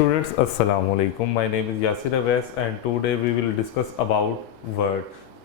students, assalamu alaikum. My name is Yasir Awais and today we will discuss about word.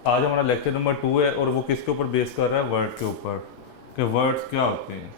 आज हमारा lecture number 2 है और वो किसके ऊपर बेस कर रहा है? वर्ड के ऊपर कि वर्ड्स क्या होते हैं,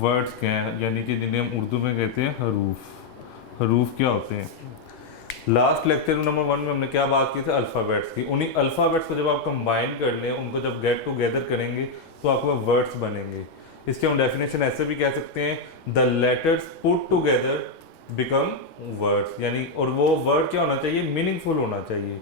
वर्ड्स क्या हैं, यानी कि जिन्हें हम उर्दू में कहते हैं हरूफ। हरूफ क्या होते हैं? लास्ट लेक्चर नंबर 1 में हमने क्या बात की थी? अल्फ़ाबेट्स की। उन्हीं अल्फ़ाबेट्स को जब आप कंबाइन कर लें, उनको जब गेट टुगेदर करेंगे तो आपको वर्ड्स बनेंगे। इसके हम डेफिनेशन ऐसे भी कह सकते हैं, the letters put together become words. यानी और वो वर्ड क्या होना चाहिए? मीनिंगफुल होना चाहिए।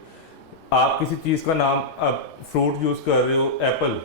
आप किसी चीज़ का नाम, आप फ्रूट यूज़ कर रहे हो एप्पल,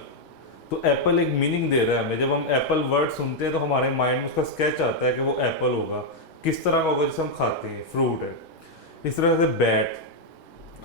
तो एप्पल एक मीनिंग दे रहा है हमें। जब हम एप्पल वर्ड सुनते हैं तो हमारे माइंड में उसका स्केच आता है कि वो एप्पल होगा, किस तरह का होगा, जिसे हम खाते हैं, फ्रूट है। इस तरह से बैट,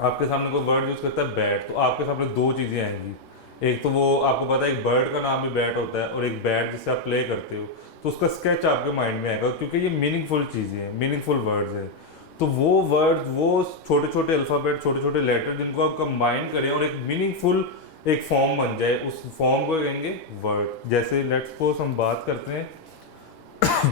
आपके सामने कोई वर्ड यूज़ करता है बैट, तो आपके सामने दो चीज़ें आएंगी। एक तो वो आपको पता है एक बर्ड का नाम भी बैट होता है, और एक बैट जिससे आप प्ले करते हो, तो उसका स्केच आपके माइंड में आएगा, क्योंकि ये मीनिंगफुल चीज़ें हैं, मीनिंगफुल वर्ड्स हैं। तो वो वर्ड, वो छोटे छोटे अल्फ़ाबेट, छोटे छोटे लेटर, जिनको आप कंबाइन करें और एक मीनिंगफुल एक फॉर्म बन जाए, उस फॉर्म को कहेंगे वर्ड। जैसे लेट्स सपोज हम बात करते हैं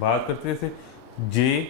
बात करते हैं जैसे जे,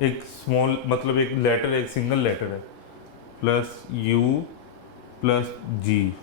एक स्मॉल मतलब एक लेटर, एक सिंगल लेटर है, प्लस यू प्लस जी।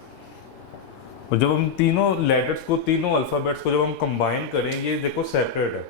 और जब हम तीनों लेटर्स को, तीनों अल्फ़ाबेट्स को जब हम कंबाइन करेंगे, ये देखो सेपरेट है,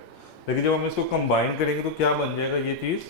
लेकिन जब हम इसको कंबाइन करेंगे तो क्या बन जाएगा? ये चीज़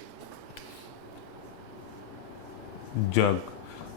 जग।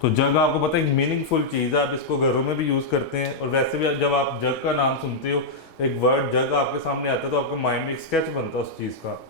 तो जग आपको पता है एक मीनिंगफुल चीज़ है, आप इसको घरों में भी यूज़ करते हैं। और वैसे भी जब आप जग का नाम सुनते हो, एक वर्ड जग आपके सामने आता है, तो आपके माइंड में एक स्केच बनता है उस चीज़ का।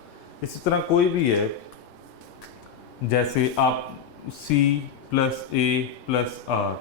इसी तरह कोई भी है, जैसे आप C plus A plus R,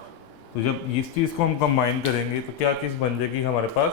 तो जब इस चीज़ को हम कंबाइन करेंगे तो क्या चीज़ बन जाएगी हमारे पास?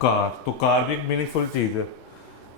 कार। तो कार भी एक मीनिंगफुल चीज़ है।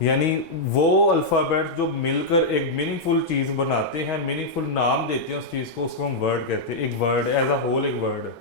यानी वो अल्फ़ाबेट जो मिलकर एक मीनिंगफुल चीज़ बनाते हैं, मीनिंगफुल नाम देते हैं उस चीज़ को, उसको हम वर्ड कहते हैं। एक वर्ड एज अ होल एक वर्ड है।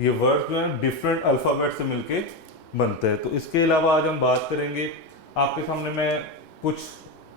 ये वर्ड जो है डिफरेंट अल्फ़ाबेट से मिलके बनता है। तो इसके अलावा आज हम बात करेंगे, आपके सामने मैं कुछ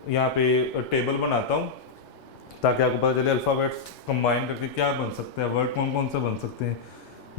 यहाँ पे टेबल बनाता हूँ ताकि आपको पता चले अल्फ़ाबेट्स कंबाइन करके क्या बन सकते हैं, वर्ड कौन कौन से बन सकते हैं।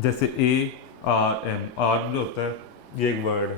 जैसे ए आर एम, आर जो होता है ये एक वर्ड है।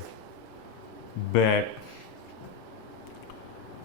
बैट,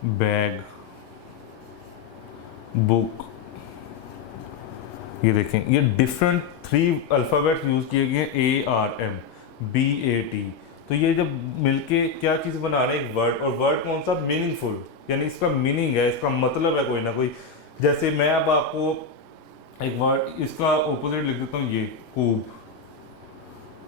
बैग, बुक, ये देखें, ये डिफरेंट 3 अल्फ़ाबेट्स यूज़ किए गए हैं, A R M B A T. तो ये जब मिलके क्या चीज़ बना रहे हैं? एक वर्ड। और वर्ड कौन सा? मीनिंगफुल, यानी इसका मीनिंग है, इसका मतलब है कोई ना कोई। जैसे मैं अब आपको एक वर्ड, इसका ऑपोजिट लिख देता हूँ, ये कूब।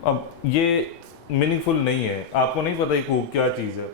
अब ये मीनिंगफुल नहीं है, आपको नहीं पता ये कूब क्या चीज़ है।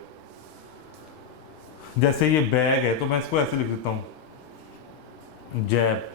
जैसे ये बैग है, तो मैं इसको ऐसे लिख देता हूँ जैब,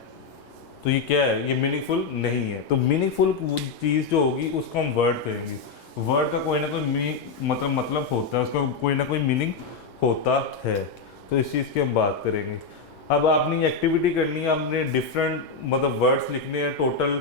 तो ये क्या है? ये मीनिंगफुल नहीं है। तो मीनिंगफुल चीज़ जो होगी उसको हम वर्ड कहेंगे। वर्ड का कोई ना कोई मतलब होता है, उसका कोई ना कोई मीनिंग होता है। तो इस चीज़ की हम बात करेंगे। अब आपने एक्टिविटी करनी है, आपने डिफरेंट मतलब वर्ड्स लिखने हैं, टोटल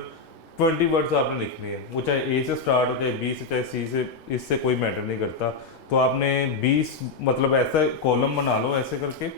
20 वर्ड्स आपने लिखने हैं। वो चाहे ए से स्टार्ट हो, चाहे बी से, चाहे सी से, इससे कोई मैटर नहीं करता। तो आपने 20 मतलब ऐसा कॉलम बना लो ऐसे करके,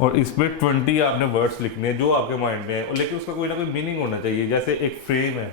और इसमें 20 आपने वर्ड्स लिखने हैं जो आपके माइंड में है, और लेकिन उसका कोई ना कोई मीनिंग होना चाहिए। जैसे एक फ्रेम है,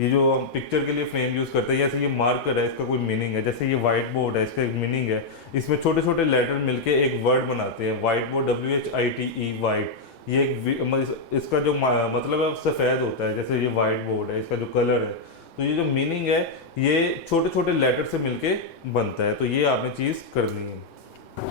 ये जो हम पिक्चर के लिए फ्रेम यूज़ करते हैं, जैसे ये मार्कर है, इसका कोई मीनिंग है। जैसे ये वाइट बोर्ड है, इसका एक मीनिंग है। इसमें छोटे छोटे लेटर मिलके एक वर्ड बनाते हैं, वाइट बोर्ड, WHITE, वाइट। ये एक इसका जो मतलब है सफ़ेद होता है, जैसे ये वाइट बोर्ड है, इसका जो कलर है। तो ये जो मीनिंग है ये छोटे छोटे लेटर से मिलके बनता है। तो ये आपने चीज़ करनी है।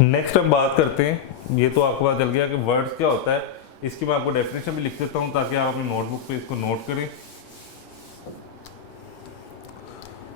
नेक्स्ट हम बात करते हैं, ये तो आपको पता चल गया कि वर्ड्स क्या होता है। इसकी मैं आपको डेफिनेशन भी लिख देता हूँ ताकि आप अपनी नोटबुक पे इसको नोट करें।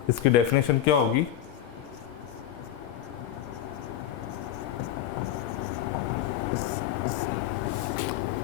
इसकी डेफिनेशन क्या होगी?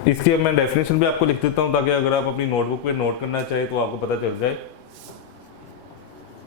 इसकी अब मैं डेफिनेशन भी आपको लिख देता हूं ताकि अगर आप अपनी नोटबुक पे नोट करना चाहे तो आपको पता चल जाए।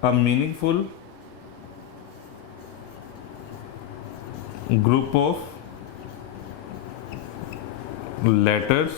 A meaningful group of letters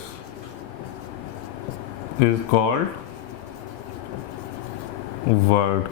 is called word.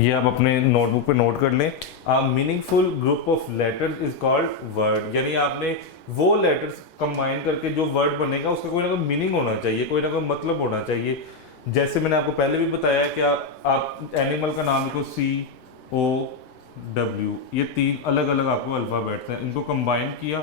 ये आप अपने नोटबुक पे नोट कर लें। A meaningful group of letters is called word, यानी आपने वो लेटर्स कंबाइन करके जो वर्ड बनेगा उसका कोई ना कोई मीनिंग होना चाहिए, कोई ना कोई मतलब होना चाहिए। जैसे मैंने आपको पहले भी बताया कि आप एनिमल का नाम लिखो COW, ये 3 अलग अलग आपको अल्फ़ाबेट्स हैं, इनको कंबाइन किया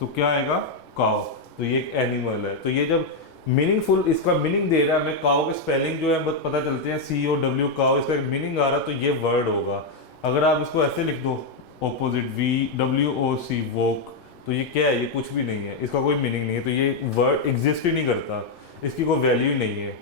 तो क्या आएगा, काव। तो ये एक एनिमल है। तो ये जब मीनिंगफुल इसका मीनिंग दे रहा है हमें, काव के स्पेलिंग जो है बस पता चलते हैं COW काव, इसका एक मीनिंग आ रहा तो ये वर्ड होगा। अगर आप इसको ऐसे लिख दो ऑपोजिट VWOC वोक, तो ये क्या है, ये कुछ भी नहीं है, इसका कोई मीनिंग नहीं है, तो ये वर्ड एग्जिस्ट ही नहीं करता, इसकी कोई वैल्यू ही नहीं है।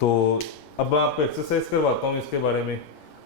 तो अब मैं आपको एक्सरसाइज करवाता हूँ इसके बारे में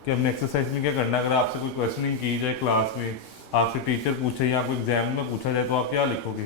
कि हमने एक्सरसाइज में क्या करना है। अगर आपसे कोई क्वेश्चनिंग की जाए क्लास में, आपसे टीचर पूछे या आपको एग्जाम में पूछा जाए तो आप क्या लिखोगे।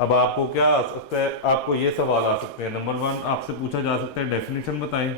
अब आपको क्या आ सकता है, आपको ये सवाल आ सकते हैं। नंबर 1 आपसे पूछा जा सकता है डेफिनेशन बताएं,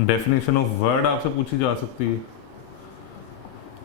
डेफिनेशन ऑफ वर्ड आपसे पूछी जा सकती है।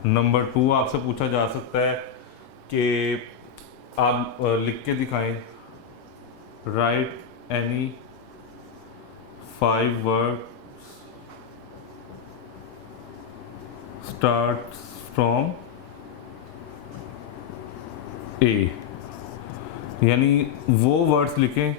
नंबर 2 आपसे पूछा जा सकता है कि आप लिख के दिखाएं, write any 5 word start from A, यानी वो वर्ड्स लिखें,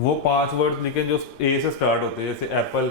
वो 5 वर्ड्स लिखें जो ए से स्टार्ट होते हैं, जैसे एप्पल,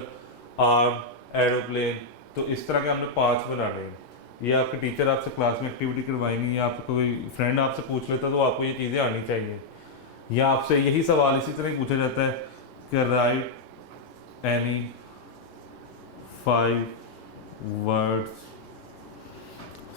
आर्म, एरोप्लेन। तो इस तरह के हमने 5 बनाने हैं। ये आपके टीचर आपसे क्लास में एक्टिविटी करवाएंगे या आपको कोई फ्रेंड आपसे पूछ लेता है तो आपको ये चीज़ें आनी चाहिए। या आपसे यही सवाल इसी तरह ही पूछा जाता है कि right any 5 words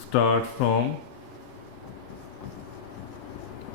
start from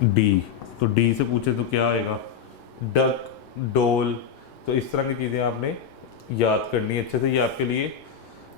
D. तो डी से पूछे तो क्या आएगा, डक, डोल। तो इस तरह की चीज़ें आपने याद करनी है अच्छे से, ये आपके लिए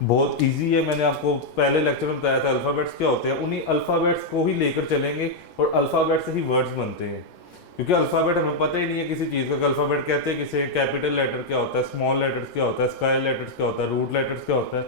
बहुत इजी है। मैंने आपको पहले लेक्चर में बताया था अल्फ़ाबेट्स क्या होते हैं, उन्हीं अल्फ़ाबेट्स को ही लेकर चलेंगे और अल्फ़ाबेट से ही वर्ड्स बनते हैं। क्योंकि अल्फ़ाबेट हमें पता ही नहीं है किसी चीज़ का, अल्फ़ाबेट कहते हैं किसे, कैपिटल लेटर क्या होता है, स्मॉल लेटर्स क्या होता है, स्क्वायर लेटर्स क्या होता है, रूट लेटर्स क्या होता है।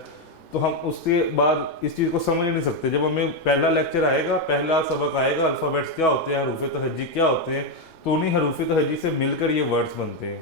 तो हम उसके बाद इस चीज़ को समझ नहीं सकते। जब हमें पहला लेक्चर आएगा, पहला सबक आएगा, अल्फ़ाबेट्स क्या होते हैं, हरूफ तहज्जी क्या होते हैं, तो उन्हीं हरूफ तहज्जी से मिलकर ये वर्ड्स बनते हैं।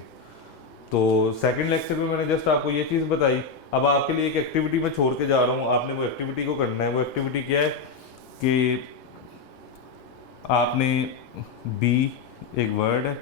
तो सेकंड लेक्चर में मैंने जस्ट आपको ये चीज़ बताई। अब आपके लिए एक एक्टिविटी में छोड़ के जा रहा हूँ, आपने वो एक्टिविटी को करना है। वो एक्टिविटी क्या है कि आपने बी एक वर्ड है,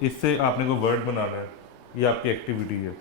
इससे आपने कोई वर्ड बनाना है, ये आपकी एक्टिविटी है।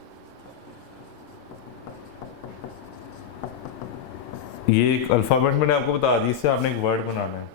ये एक अल्फ़ाबेट मैंने आपको बता दी, इससे आपने एक वर्ड बनाना है।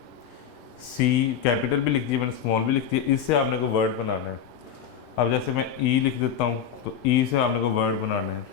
सी कैपिटल भी लिख दिया मैंने, स्मॉल भी लिख दिया, इससे आपने कोई वर्ड बनाना है। अब जैसे मैं ई लिख देता हूँ तो ई से आपने कोई वर्ड बनाना है।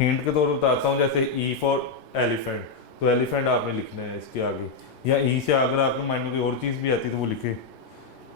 हिंट के तौर पर बताता हूँ, जैसे ई फॉर एलिफेंट, तो एलिफेंट आपने लिखना है इसके आगे। या ई से अगर आपके माइंड में कोई और चीज़ भी आती है तो वो लिखे।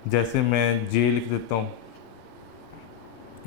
जैसे मैं जे लिख देता हूँ,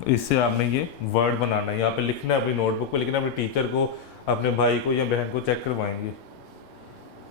इससे आपने ये वर्ड बनाना है, यहाँ पे लिखना है, अपनी नोटबुक पे लिखना है। अपने टीचर को, अपने भाई को या बहन को चेक करवाएंगे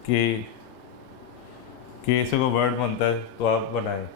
कि के से कोई वर्ड बनता है तो आप बनाएं।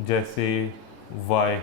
जैसे वाई,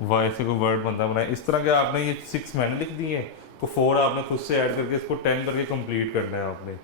वाई से कोई वर्ड बनता है बनाएं। इस तरह के आपने ये 6 मैंने लिख दिए हैं, तो 4 आपने खुद से ऐड करके इसको 10 करके कंप्लीट करना है आपने।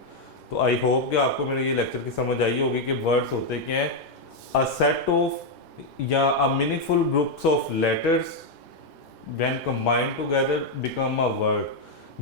तो आई होप कि आपको मेरे ये लेक्चर की समझ आई होगी कि वर्ड्स होते क्या हैं, अ सेट ऑफ या a meaningful groups of letters when combined together become a word.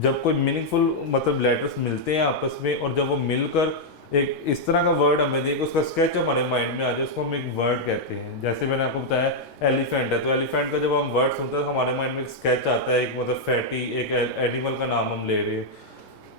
जब कोई मीनिंगफुल मतलब लेटर्स मिलते हैं आपस में और जब वो मिलकर एक इस तरह का वर्ड हमें दे, उसका स्केच हमारे माइंड में आ जाए, उसको हम एक वर्ड कहते हैं। जैसे मैंने आपको बताया एलिफेंट है, तो एलिफेंट का जब हम वर्ड सुनते हैं तो हमारे माइंड में एक स्केच आता है, एक मतलब फैटी एक एनिमल का नाम हम ले रहे हैं।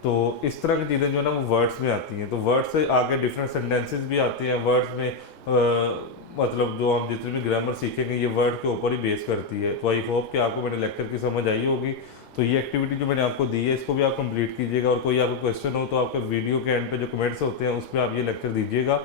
तो इस तरह की चीज़ें जो है ना वो वर्ड्स में आती हैं। तो वर्ड्स से आगे डिफरेंट सेंटेंसेस भी आती हैं वर्ड्स में। मतलब जो हम जितनी भी ग्रामर सीखेंगे ये वर्ड के ऊपर ही बेस करती है। तो आई होप कि आपको मेरे लेक्चर की समझ आई होगी। तो ये एक्टिविटी जो मैंने आपको दी है इसको भी आप कंप्लीट कीजिएगा, और कोई आपको क्वेश्चन हो तो आपके वीडियो के एंड पे जो कमेंट्स होते हैं उस पर आप ये लेक्चर दीजिएगा,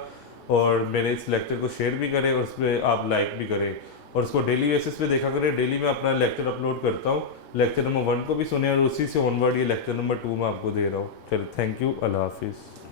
और मेरे इस लेक्चर को शेयर भी करें और उस पर आप लाइक भी करें, और उसको डेली बेसिस पे देखा करें। डेली मैं अपना लेक्चर अपलोड करता हूँ, लेक्चर नंबर 1 को भी सुने और उसी से ऑनवर्ड ये लेक्चर नंबर 2 मैं आपको दे रहा हूँ। चलो थैंक यू, अल्लाह हाफिज़।